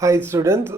Hi students,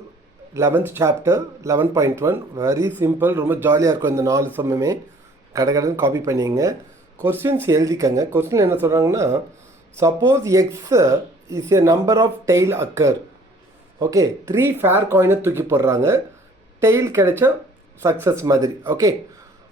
11th chapter 11.1 very simple ரொம்ப ஜாலியாக இருக்கும் இந்த 4 சமமே கடகடன் காப்பி பண்ணிங்க கொஸ்டின்ஸ் எழுதிக்கங்க கொஸ்டின் என்ன சொல்கிறாங்கன்னா suppose X is a number of tail occur okay 3 fair காயினை தூக்கி போடுறாங்க டெய்ல் கிடைச்ச சக்ஸஸ் மாதிரி ஓகே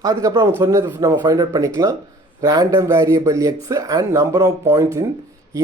அதுக்கப்புறம் அவங்க சொன்னது நம்ம ஃபைண்ட் அவுட் பண்ணிக்கலாம் random variable X and number of points in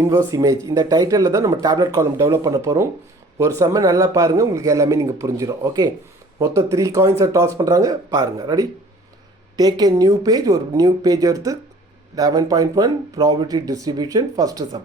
inverse image இந்த டைட்டிலில் தான் நம்ம டேப்லெட் காலம் டெவலப் பண்ண போகிறோம் ஒரு செம்ம நல்லா பாருங்கள் உங்களுக்கு எல்லாமே நீங்கள் புரிஞ்சிடும் ஓகே மொத்தம் 3 காயின்ஸை டாஸ் பண்ணுறாங்க பாருங்கள் ready take a new page ஒரு நியூ பேஜ் எடுத்து 11.1 ப்ராபபிலிட்டி டிஸ்ட்ரிபியூஷன் ஃபஸ்ட்டு சம்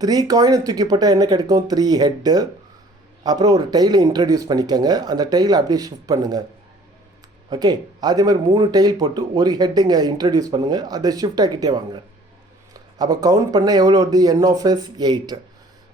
3 காயினை தூக்கி போட்டால் என்ன கிடைக்கும் 3 ஹெட்டு அப்புறம் ஒரு டெய்லை இன்ட்ரடியூஸ் பண்ணிக்கோங்க அந்த டெய்லை அப்படியே ஷிஃப்ட் பண்ணுங்கள் ஓகே அதே மாதிரி 3 டெய்ல் போட்டு ஒரு ஹெட்டுங்க இன்ட்ரடியூஸ் பண்ணுங்கள் அதை ஷிஃப்ட் ஆக்கிட்டே வாங்க அப்போ கவுண்ட் பண்ணால் எவ்வளோ வருது n of s 8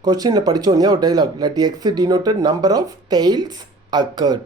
கொஸ்டினில் படித்தோம் இல்லையா ஒரு dialogue let X denoted number of tails occurred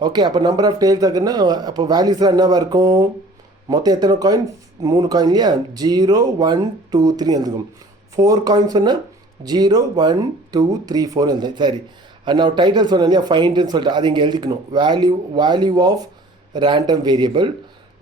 okay அப்போ நம்பர் ஆஃப் டெய்ல்ஸ் அக்கர்னா அப்போ வேல்யூஸ்லாம் என்னவாக இருக்கும் மொத்தம் எத்தனை காயின் 3 காயின் இல்லையா 0 1 2 3 எழுதுக்கும் 4 காயின் சொன்னால் 0 1 2 3 4 எழுதும் சரி நான் டைட்டில் சொன்னேன் இல்லையா ஃபைண்டுன்னு சொல்லிட்டு அது இங்கே எழுதிக்கணும் value of random variable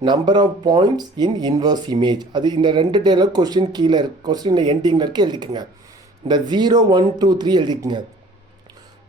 number of points in inverse image அது இந்த 2 டைலாக் கொஸ்டின் கீழே கொஸ்டினில் எண்டிங்கில் இருக்க எழுதிக்கோங்க இந்த 0 1 2 3 எழுதிக்கங்க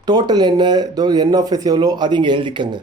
டோட்டல் என்ன இதோ n of s எவ்வளோ அது இங்கே எழுதிக்கங்க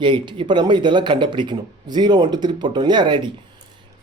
8 இப்போ நம்ம இதெல்லாம் கண்டுபிடிக்கணும் 0 1 2 3 போட்டோம் இல்லையா ரெடி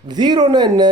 0னா என்ன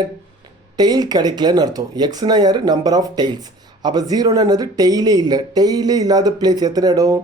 டெய்ல் கிடைக்கலன்னு அர்த்தம் எக்ஸ்னா யார் நம்பர் ஆஃப் டெய்ல்ஸ் அப்போ 0னா என்னது டெய்லே இல்லை டெய்லே இல்லாத பிளேஸ் எத்தனை இடம்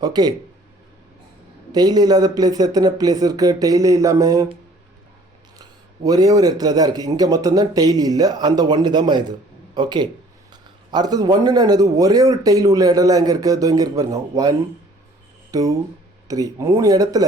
ஓகே டெய்லே இல்லாத பிளேஸ் எத்தனை பிளேஸ் இருக்குது டெய்லே இல்லாமல் ஒரே ஒரு இடத்துல தான் இருக்குது இங்கே மொத்தம்தான் டெய்லி இல்லை அந்த ஒன்று தான் இது ஓகே அடுத்தது ஒன்றுனா என்னது ஒரே ஒரு டெய்ல் உள்ள இடம்லாம் எங்கே இருக்குது இங்கே இருக்கு பாருங்க 1 2 3 3 இடத்துல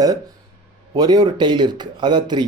ஒரே ஒரு டெய்ல் இருக்குது அதான் 3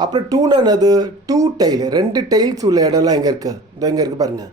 அப்புறம் 2னா என்னது 2 டெய்ல் 2 டெய்ல்ஸ் உள்ள இடம்லாம் எங்கே இருக்குது இங்கே இருக்குது பாருங்கள்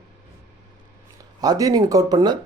அதையும் நீங்கள் கவுட் பண்ணால்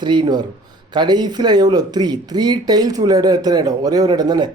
3ன்னு வரும் கடைசியில் எவ்வளோ 3 டெய்ல்ஸ் உள்ள இடம் எத்தனை இடம் ஒரே ஒரு இடம் தானே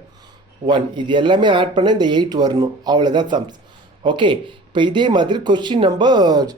1 இது எல்லாமே ஆட் பண்ண இந்த 8 வரணும் அவ்வளோதான் சம்ஸ் ஓகே இப்போ இதே மாதிரி கொஸ்டின் நம்பர்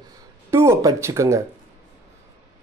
2 படிச்சுக்கோங்க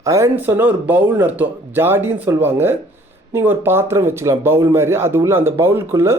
அண்ட் சொன்னால் ஒரு பவுல்னு அர்த்தம் ஜாடின்னு சொல்லுவாங்க நீங்கள் ஒரு பாத்திரம் வச்சுக்கலாம் பவுல் மாதிரி அது உள்ள அந்த பவுலுக்குள்ளே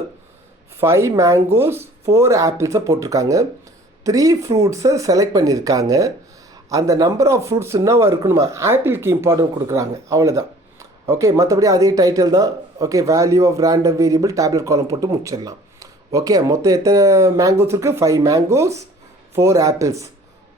5 மேங்கோஸ் 4 ஆப்பிள்ஸை போட்டிருக்காங்க 3 ஃப்ரூட்ஸை செலக்ட் பண்ணியிருக்காங்க அந்த நம்பர் ஆஃப் ஃப்ரூட்ஸ் என்னவா இருக்கணுமா ஆப்பிளுக்கு இம்பார்ட்டன்ட் கொடுக்குறாங்க அவ்வளோதான் ஓகே மற்றபடி அதே டைட்டில் தான் okay value of random variable டேப்லெட் காலம் போட்டு முடிச்சிடலாம் ஓகே மொத்தம் எத்தனை மேங்கோஸ் இருக்குது 5 மேங்கோஸ் 4 ஆப்பிள்ஸ்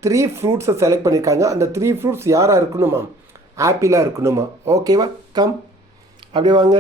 3 ஃப்ரூட்ஸை செலக்ட் பண்ணியிருக்காங்க அந்த 3 ஃப்ரூட்ஸ் யாராக இருக்கணுமா ஆப்பிளாக இருக்கணுமா ஓகேவா கம் அப்படியே வாங்க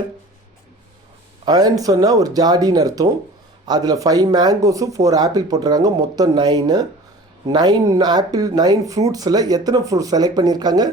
அண்ட் சொன்னால் ஒரு ஜாடின்னு அர்த்தம் அதில் 5 மேங்கோஸும் 4 ஆப்பிள் போட்டிருக்காங்க மொத்தம் 9 ஆப்பிள் 9 ஃப்ரூட்ஸில் எத்தனை ஃப்ரூட்ஸ் செலக்ட் பண்ணியிருக்காங்க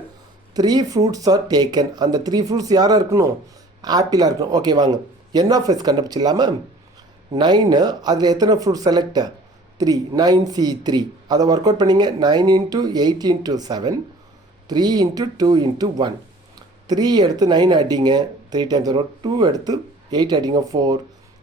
3 ஃப்ரூட்ஸ் ஆர் டேக்கன் அந்த 3 ஃப்ரூட்ஸ் யாராக இருக்கணும் ஆப்பிளாக இருக்கணும் ஓகே வாங்க n of s கண்டுபிடிச்சிடலாமா 9 அதில் எத்தனை ஃப்ரூட்ஸ் செலக்ட் 3 9c3 அதை ஒர்க் அவுட் பண்ணிங்க 9 into 8 into 7 3 into 2 into 1 3 எடுத்து 9 அடிங்க 3 times 2 எடுத்து 8 அடிங்க 4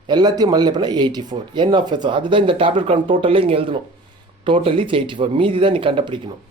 எல்லாத்தையும் மல்டிப்ளை பண்ணால் 84 n of s அதுதான் இந்த டேப்லெட் காலம் டோட்டலே இங்கே எழுதணும் டோட்டலி 84 மீதி தான் நீ கண்டுபிடிக்கணும்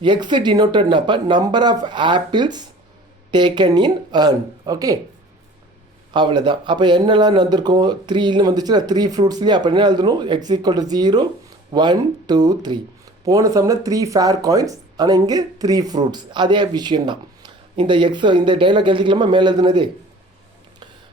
எக்ஸ் டினோட்டட்னாப்பா number of apples taken in urn okay அவ்வளோதான் அப்போ என்னெல்லாம் வந்திருக்கும் 3ன்னு வந்துச்சுன்னா 3 ஃப்ரூட்ஸ்லேயே அப்போ என்ன எழுதணும் x = 0 1 2 3 போன சம்மில் 3 ஃபேர் காயின்ஸ் ஆனால் இங்கே 3 ஃப்ரூட்ஸ் அதே விஷயந்தான் இந்த எக்ஸ் இந்த டைலாக் எழுதிக்கலாமா மேலே எழுதுனது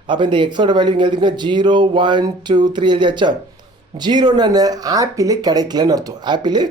அப்போ இந்த எக்ஸோட வேல்யூ இங்கே எழுதிக்கலாம் 0 1 2 3 எழுதியாச்சா 0ன்னு ஆப்பிளே கிடைக்கலன்னு அர்த்தம் ஆப்பிளே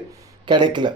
கிடைக்கல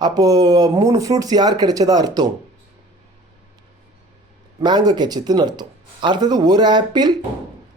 அப்போது 3 ஃப்ரூட்ஸ் யார் கிடைச்சதா அர்த்தம் மேங்கோ கிடைச்சதுன்னு அர்த்தம் அடுத்தது ஒரு ஆப்பிள்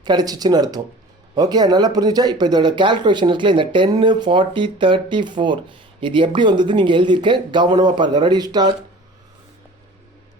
கிடச்சிச்சின்னு அர்த்தம் ஓகே நல்லா புரிஞ்சிச்சா இப்போ இதோட கேல்குலேஷன் இருக்குல்ல இந்த 10 40 34 இது எப்படி வந்தது நீங்கள் எழுதியிருக்கேன் கவனமாக பாருங்கள் ரெடி ஸ்டார்ட்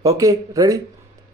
ஓகே ரெடி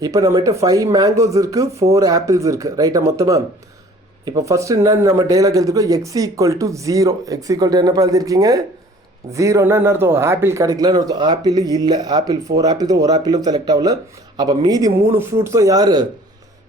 இப்போ நம்மகிட்ட 5 மேங்கோஸ் இருக்குது 4 ஆப்பிள்ஸ் இருக்குது ரைட்டாக மொத்தமாக இப்போ ஃபஸ்ட்டு என்னன்னு நம்ம டைலாக் எழுதிருக்கோம் x = 0 x = என்னப்பா எழுதிருக்கீங்க 0ன்னா என்ன அர்த்தம் ஆப்பிள் கிடைக்கலன்னு அர்த்தம் ஆப்பிள் இல்லை ஆப்பிள் 4 ஆப்பிள் தான் ஒரு ஆப்பிளும் செலக்ட் ஆகல அப்போ மீதி 3 ஃப்ரூட்ஸும் யார்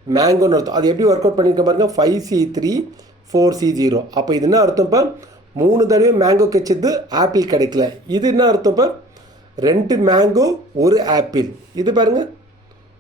மேங்கோன்னு அர்த்தம் அது எப்படி ஒர்க் அவுட் பண்ணியிருக்க பாருங்க 5c3 4c0 அப்போ இது என்ன அர்த்தம்ப்பா 3 தடவை மேங்கோ கிடைச்சது ஆப்பிள் கிடைக்கல இது என்ன அர்த்தம்ப்பா 2 மேங்கோ 1 ஆப்பிள் இது பாருங்கள்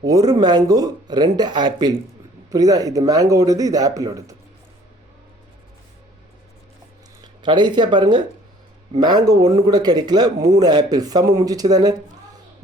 ஒரு மேங்கோ 2 ஆப்பிள். புரியுதா? இது மேங்கோடது, இது ஆப்பிளோடது. கடைசியாக பாருங்கள், மேங்கோ ஒன்று கூட கிடைக்கல, 3 ஆப்பிள்ஸ். சம்ம முடிஞ்சிச்சு தானே?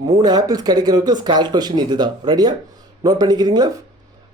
3 ஆப்பிள்ஸ் கிடைக்கிறதுக்கு கால்குலேஷன் இது தான். ரெடியா? நோட் பண்ணிக்கிறீங்களா?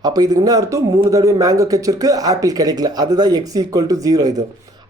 அப்போ இதுக்கு என்ன அர்த்தம்? 3 தடவை மேங்கோ கிடைச்சிருக்கு, ஆப்பிள் கிடைக்கல. அதுதான் x = 0 இது.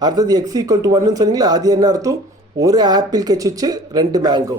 அடுத்தது x = 1ன்னு சொன்னீங்களா, அது என்ன அர்த்தம்? ஒரு ஆப்பிள் கிடைச்சிச்சு, 2 மேங்கோ.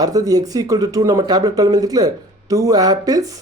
அடுத்தது x = 2 நம்ம டேப்லெட் காலம் எழுதிக்கல, 2 ஆப்பிள்ஸ்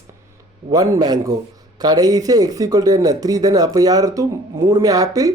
1 மேங்கோ. கடைசியாக x = என்ன? 3 தானே? அப்போ யார் அர்த்தம்? 3மே ஆப்பிள்,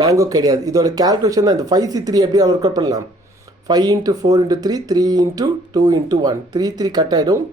மேங்கோ கிடையாது. இதோட கேல்குலேஷன் தான். இந்த 5C3 எப்படி ஒர்க் அவுட் பண்ணலாம்? 5 × 4 × 3, 3 × 2 × 1, 3 3 கட் ஆகிடும்.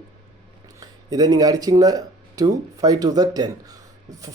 இதை நீங்கள் அடிச்சிங்கன்னா 2, 5 2 10.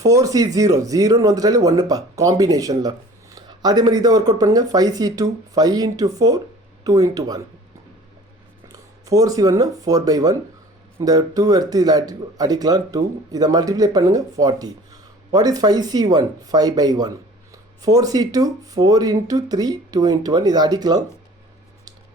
4C0, 0ன்னு வந்துட்டாலே 1ப்பா காம்பினேஷனில். அதே மாதிரி இதை ஒர்க் அவுட் பண்ணுங்கள். 5C2, 5 × 4, 2 × 1. 4C1 4/1. இந்த 2 எடுத்து இதில் அடிக்கலாம், 2. இதை மல்டிப்ளை பண்ணுங்கள், 40. What is 5C1? 5/1. 4C2, 4 × 3, 2 × 1. இதை அடிக்கலாம்,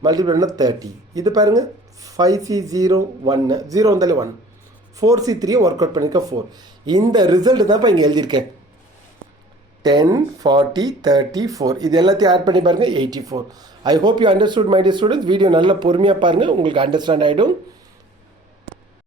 மல்டிப்ளை பண்ணால் 30. இது பாருங்கள், 5C0 1, 0 வந்தாலே 1. 4C3 ஒர்க் அவுட் பண்ணியிருக்க 4. இந்த ரிசல்ட் தான் இப்போ இங்கே எழுதியிருக்கேன். 10, 40, 34. இது எல்லாத்தையும் ஆட் பண்ணி பாருங்கள், 84. I hope you understood my dear students. Video நல்லா பொறுமையாக பாருங்கள், உங்களுக்கு அண்டர்ஸ்டாண்ட் ஆகிடும்.